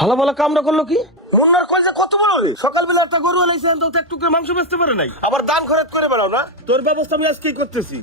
হালা বলা কামরা করলো কি? মুন্নার কলজা কত বড় রে! সকালবেলা একটা গরু এলাইছে, তো একটু করে মাংস বেচতে পারে নাই, আবার দান খরচ করে বেড়াও না। তোর ব্যবস্থা আমি আজকেই করতেছি।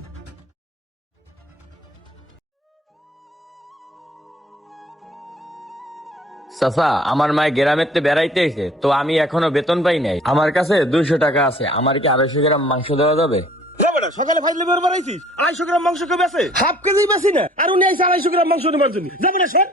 চাচা, আমার মায় গ্রামেতে বেড়াইতে এসে তো আমি এখনো বেতন পাই নাই। আমার কাছে 200 টাকা আছে, আমার কি 250 গ্রাম মাংস দেওয়া যাবে? যা বেটা, সকালে ফাইলে বের বাড়াইছিস 250 গ্রাম মাংস কে বেচে? হাফ কেজি বেশি না, আর উনি আইসা 250 গ্রাম মাংস নেবার জন্য। যা বেটা স্যার।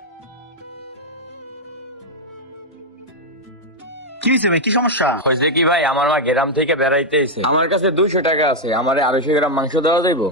কি হয়েছে ভাই, কি সমস্যা? হয়েছে কি ভাই, আমার মা গ্রাম থেকে বেড়াইতে এসে, আমার কাছে 200 টাকা আছে, আমার 250 গ্রাম মাংস দেওয়া যাইব?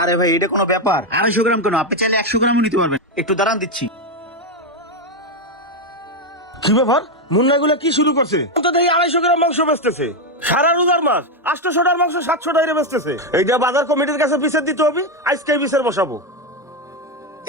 আরে ভাই, এটা কোনো ব্যাপার? 250 গ্রাম কেন? আপনি চাইলে 100 গ্রামও নিতে পারবেন। একটু দাঁড়ান, দিচ্ছি। কি ব্যাপার? মুন্না গুলা কি শুরু করছে? তো দেখি 250 গ্রাম মাংস বেচতেছে। সারা রোজার মাস 800 টাকার মাংস 700 টাকায় বেচতেছে। এইটা বাজার কমিটির কাছে বিচার দিতে হবে, আজকে বিচার বসাবো।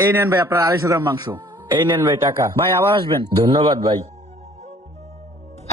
এই নেন ভাই আপনার 250 গ্রাম মাংস। এই নেন ভাই টাকা। ভাই আবার আসবেন। ধন্যবাদ ভাই।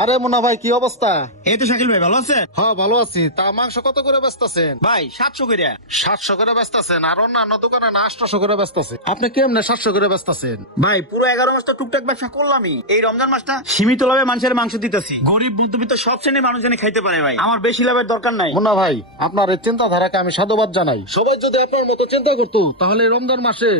আরে মুন্না ভাই, কি অবস্থা? এই তো শাকিল ভাই, ভালো আছে? হ্যাঁ ভালো আছি। তা মাংস কত করে বেচতেছেন? ভাই 700 করে। 700 করে বেচতেছেন, আর অন্যান্য দোকানে না 800 করে বেচতেছে। আপনি কেমনে 700 করে বেচতেছেন? ভাই পুরো 11 মাস তো টুকটাক ব্যবসা করলামই। এই রমজান মাসটা সীমিত লাভে মানুষের মাংস দিতেছি। গরিব মধ্যবিত্ত সব শ্রেণীর মানুষ জানি খাইতে পারে ভাই। আমার বেশি লাভের দরকার নাই। মুন্না ভাই, আপনার এই চিন্তাধারাকে আমি সাধুবাদ জানাই। সবাই যদি আপনার মতো চিন্তা করতো, তাহলে এই রমজান মাসে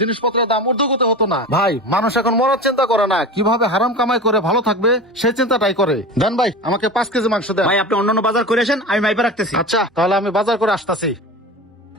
জিনিসপত্রের দাম ঊর্ধ্বগতি হতো না। ভাই, মানুষ এখন মরার চিন্তা করে না, কিভাবে হারাম কামাই করে ভালো থাকবে সেই চিন্তাটাই করে। দেন ভাই, আমাকে 5 কেজি মাংস দেন। ভাই আপনি অন্যান্য বাজার করে আসেন, আমি মাইপা রাখতেছি। আচ্ছা, তাহলে আমি বাজার করে আসতেছি।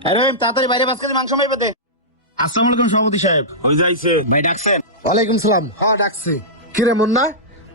আরে ভাই তাড়াতাড়ি বাইরে 5 কেজি মাংস মাইপা দে। আসসালামু আলাইকুম সভাপতি সাহেব। হয়ে যাইছে। ভাই ডাকছেন? ওয়ালাইকুম সালাম। হ্যাঁ ডাকছি। কিরে মুন্না,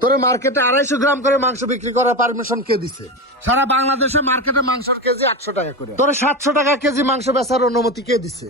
তোর মার্কেটে 250 গ্রাম করে মাংস বিক্রি করার পারমিশন কে দিছে? সারা বাংলাদেশে মার্কেটে মাংসের কেজি 800 টাকা করে, তোর 700 টাকা কেজি মাংস বেচার অনুমতি কে দিছে?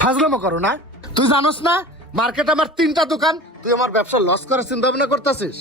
ফাজলামো করো না? তুই জানোস না মার্কেটে আমার 3টা দোকান, তুই আমার ব্যবসা লস করার চিন্তা ভাবনা করতেছিস?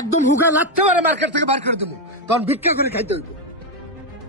একদম হুকা লাগতে পারে মার্কেট থেকে বার করে দেবো, তখন ভিক্ষা করে খাইতে হইব।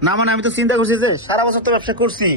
না মানে আমি তো চিন্তা করছি যে সারা বছর তো ব্যবসা করছি,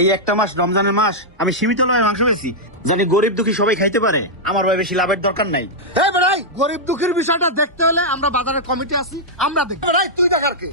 এই একটা মাস রমজানের মাস আমি সীমিত লাভে মাংস বেশি, জানি গরিব দুঃখী সবাই খাইতে পারে। আমার ভাই বেশি লাভের দরকার নাই। এই বেড়াই, গরিব দুঃখের বিষয়টা দেখতে হলে আমরা বাজারের কমিটি আছি, আমরা দেখি। বেড়াই তুই দেখার কে?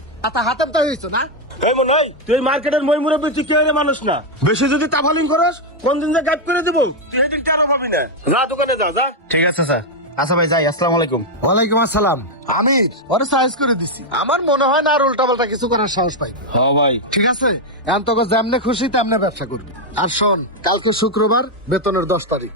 হাতে তো হয়েছে না? এই মনে হয় তুই মার্কেটের মই মুরব্বী, তুই কে মানুষ না। বেশি যদি তাফালিং করস, কোন দিন যে গাইড করে দেবো, তুই দিন টারো পাবি না। যা দোকানে যা যা। ঠিক আছে স্যার। আচ্ছা ভাই যাই, আসসালামু আলাইকুম। ওয়ালাইকুম আসসালাম। আমির ওরে সাইজ করে দিছি, আমার মনে হয় না আর উল্টাপাল্টা কিছু করার সাহস পাইবে। হ্যাঁ ভাই। ঠিক আছে, এখন তোকে যেমনে খুশি তেমনে ব্যবসা করবি। আর শোন, কালকে শুক্রবার, বেতনের 10 তারিখ,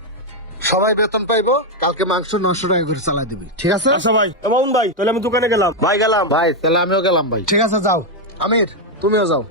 সবাই বেতন পাইবো। কালকে মাংস 900 টাকা করে চালাই দিবি, ঠিক আছে? আচ্ছা ভাই। মামুন ভাই, তাহলে আমি দোকানে গেলাম। ভাই গেলাম। ভাই তাহলে আমিও গেলাম ভাই। ঠিক আছে যাও। আমির তুমিও যাও।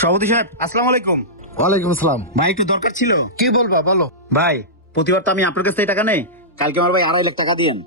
সভাপতি সাহেব আসসালামু আলাইকুম। ওয়ালাইকুম আসসালাম। ভাই একটু দরকার ছিল। কি বলবা বলো। ভাই প্রতিবার তো আমি আপনার কাছ থেকে টাকা নেই, কালকে আমার ভাই 2.5 লাখ টাকা দিয়েন।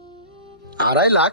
2.5 লাখ?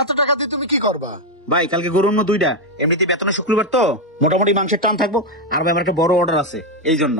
এত টাকা দিয়ে তুমি কি করবা? ভাই কালকে গরু অন্য 2টা, এমনিতে বেতনের শুক্রবার তো মোটামুটি মাংসের টান থাকবো, আর ভাই আমার একটা বড় অর্ডার আছে, এই জন্য।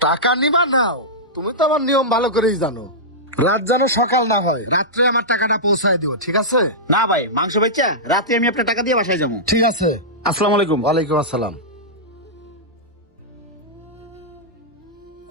টাকা নিবা নাও, তুমি তো আমার নিয়ম ভালো করেই জানো। রাত যেন সকাল না হয়, রাত্রে আমার টাকাটা পৌঁছায় দিও, ঠিক আছে? না ভাই, মাংস বেচা রাতে আমি আপনার টাকা দিয়ে বাসায় যাবো। ঠিক আছে। আসসালামু আলাইকুম। ওয়ালাইকুম আসসালাম।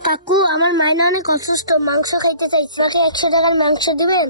কাকু, আমার মাইনা অনেক অসুস্থ, মাংস খাইতে চাইছে, আমাকে 100 টাকার মাংস দিবেন?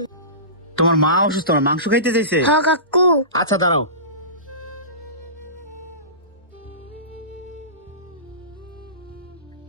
তোমার মা অসুস্থ, আমার মাংস খাইতে চাইছে? হ্যাঁ কাকু। আচ্ছা দাঁড়াও।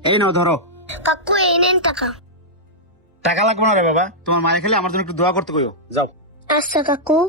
এই নাও ধরো। কাকু এই নেন টাকা। টাকা লাগবে না রে বাবা, তোমার মায়ের খেলে আমার জন্য একটু দোয়া করতে কইও, যাও। আচ্ছা কাকু।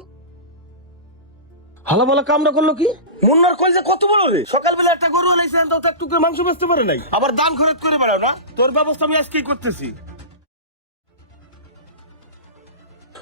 হালা বলা কামরা করলো কি? মুন্নার কলজা কত বড় রে! সকালবেলা একটা গরু এলাইছে, তো একটু করে মাংস বেচতে পারে নাই, আবার দান খরচ করে বেড়াও না। তোর ব্যবস্থা আমি আজকেই করতেছি।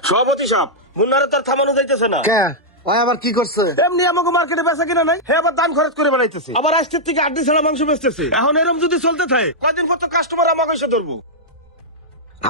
সভাপতি সাহেব, মুন্নারে তার থামানো যাইতেছে না। কে ওই আবার কি করছে? এমনি আমাকে মার্কেটে বেচা কিনা নাই, হ্যাঁ আবার দান খরচ করে বেড়াইতেছে, আবার আজকের থেকে 8 দিন ছাড়া মাংস বেচতেছে। এখন এরকম যদি চলতে থাকে, কয়দিন পর তো কাস্টমার আমাকে এসে ধরবো।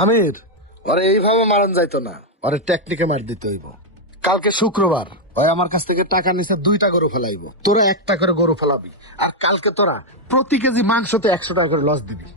আমির, ওরে এইভাবে মারান যাইতো না, ওরে টেকনিকে মার দিতে হইব। কালকে শুক্রবার, ওই আমার কাছ থেকে টাকা নিছে 2টা গরু ফেলাইবো, তোরা 1টা করে গরু ফেলাবি। আর কালকে তোরা প্রতি কেজি মাংসতে 100 টাকা করে লস দিবি।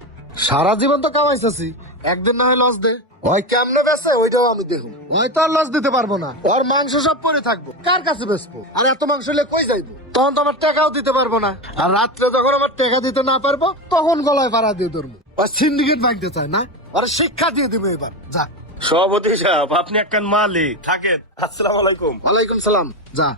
সারা জীবন তো কামাইছি, একদিন না হয় লস দে। ওই কেমনে বেচে ওইটাও আমি দেখুন। ওই তো আর লস দিতে পারবো না, ওর মাংস সব পরে থাকবো, কার কাছে বেচবো? আর এত মাংস হলে কই যাইবো? তখন তো আমার টাকাও দিতে পারবো না। আর রাত্রে যখন আমার টাকা দিতে না পারবো, তখন গলায় ভাড়া দিয়ে ধরবো। ওর সিন্ডিকেট ভাঙতে চায় না, ওর শিক্ষা দিয়ে দিবে এবার। যা। সভাপতি সাহেব, আপনি একখান মালিক থাকেন। আসসালামু আলাইকুম। ওয়ালাইকুম সালাম। যা।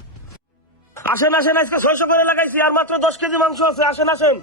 আসেন আসেন, আজকে 600 করে লাগাইছি, আর মাত্র 10 কেজি মাংস আছে। আসেন আসেন।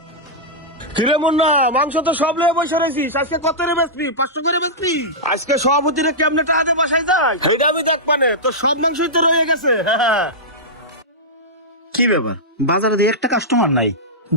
কিরে মুন্না, মাংস তো সব লয়ে বসে রয়েছিস, আজকে কত রে বেচবি? 500 করে বেচবি? আজকে সভাপতিরে কেমনে টাকা বাসায় যায় সেইটা আমি দেখ, মানে তোর সব মাংসই তো রয়ে গেছে। কি ব্যাপার, বাজারে দিয়ে একটা কাস্টমার নাই,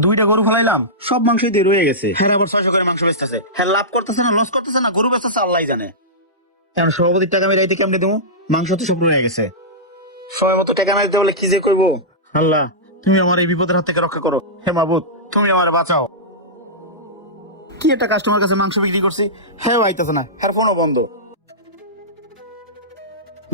2টা গরু ফলাইলাম, সব মাংসই দিয়ে রয়ে গেছে। হ্যাঁ আবার 600 করে মাংস বেচতেছে। হ্যাঁ লাভ করতেছে না লস করতেছে না, গরু বেচতেছে আল্লাহ জানে। এখন সভাপতির টাকা আমি রাইতে কেমনে দেবো? মাংস তো সব রয়ে গেছে। সময় মতো টাকা না দিতে বলে কি যে করবো। আল্লাহ তুমি আমার এই বিপদের হাত থেকে রক্ষা করো। হে মাবুদ তুমি আমার বাঁচাও। কি একটা কাস্টমার কাছে মাংস বিক্রি করছি, হ্যাঁ আইতাছে না, হ্যাঁ ফোনও বন্ধ।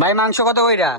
ভাই মাংস কত কইরা?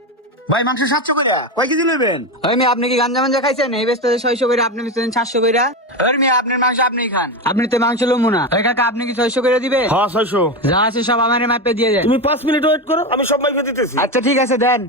ভাই মাংস 700 কইরা, কয় কেজি নেবেন? ওই মেয়ে আপনি কি গাঞ্জা মাঞ্জা খাইছেন? এই বেচতে 600 কইরা, আপনি বেচতেছেন 700 কইরা। ওই মেয়ে আপনার মাংস আপনিই খান, আপনি তো মাংস লমু না। ওই কাকা আপনি কি 600 কইরা দিবে? হ্যাঁ 600। যা আছে সব আমারে মাপে দিয়ে দেন। তুমি 5 মিনিট ওয়েট করো, আমি সব মাইকে দিতেছি। আচ্ছা ঠিক আছে দেন।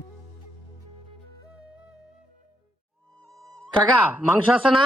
কাকা মাংস আছে না?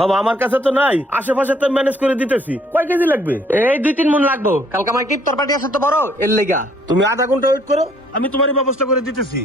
বাবা আমার কাছে তো নাই, আশেপাশে তো ম্যানেজ করে দিতেছি। কয় কেজি লাগবে? এই 2-3 মণ লাগবো, কালকে আমার ইফতার পার্টি আছে তো বড়, এর লেগা। তুমি আধা ঘন্টা ওয়েট করো, আমি তোমারই ব্যবস্থা করে দিতেছি।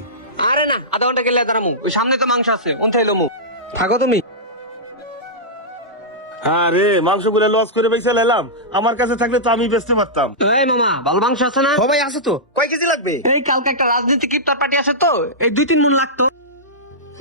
আরে না, আধা ঘন্টা গেলে দাঁড়ামু, ওই সামনে তো মাংস আছে, ওনথাই লমু। থাকো তুমি। আরে মাংসগুলো লস করে বেঁচে এলাম, আমার কাছে থাকলে তো আমি বেচতে পারতাম। এই মামা ভালো মাংস আছে না? ও ভাই আছে তো, কয় কেজি লাগবে? এই কালকে একটা রাজনীতি ইফতার পার্টি আছে তো, এই 2-3 মণ লাগতো।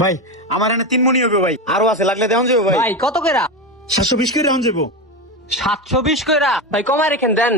ভাই আমার এনে 3 মণি হবে ভাই, আরো আছে লাগলে দেন যাবো ভাই। ভাই কত কইরা? 720 করে দেন যাবো। 720 কইরা? ভাই কমায় রেখেন দেন।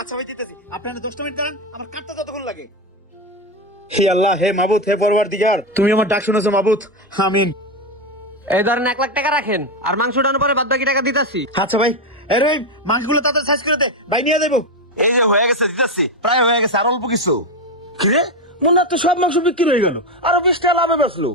আচ্ছা ভাই দিতেছি, আপনারা 10 মিনিট দাঁড়ান, আমার কাটতে যতক্ষণ লাগে। হে আল্লাহ, হে মাবুদ, হে পরওয়ারদিগার, তুমি আমার ডাক শুনেছো মাবুদ, আমিন। এই ধরেন 1 লাখ টাকা রাখেন, আর মাংস ডানোর পরে বাদ বাকি টাকা দিতেছি। আচ্ছা ভাই, এর ভাই মাংসগুলো তাড়াতাড়ি সাইজ করে দে, ভাই নিয়ে যাবো। এই যে হয়ে গেছে দিতেছি, প্রায় হয়ে গেছে, আর অল্প কিছু। কিরে মুন্না, তো সব মাংস বিক্রি হয়ে গেল, আরো 20 টাকা লাভে বেচলো।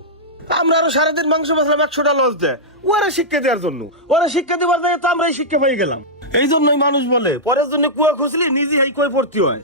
আমরা আরো সারাদিন মাংস বেচলাম, 100টা লস দেয় ওরা শিক্ষা দেওয়ার জন্য। ওরা শিক্ষা দেওয়ার জায়গায় তো আমরাই শিক্ষা পেয়ে গেলাম। এই জন্যই মানুষ বলে পরের জন্য কুয়া খুঁজলে নিজে হাই কয়ে পড়তে হয়।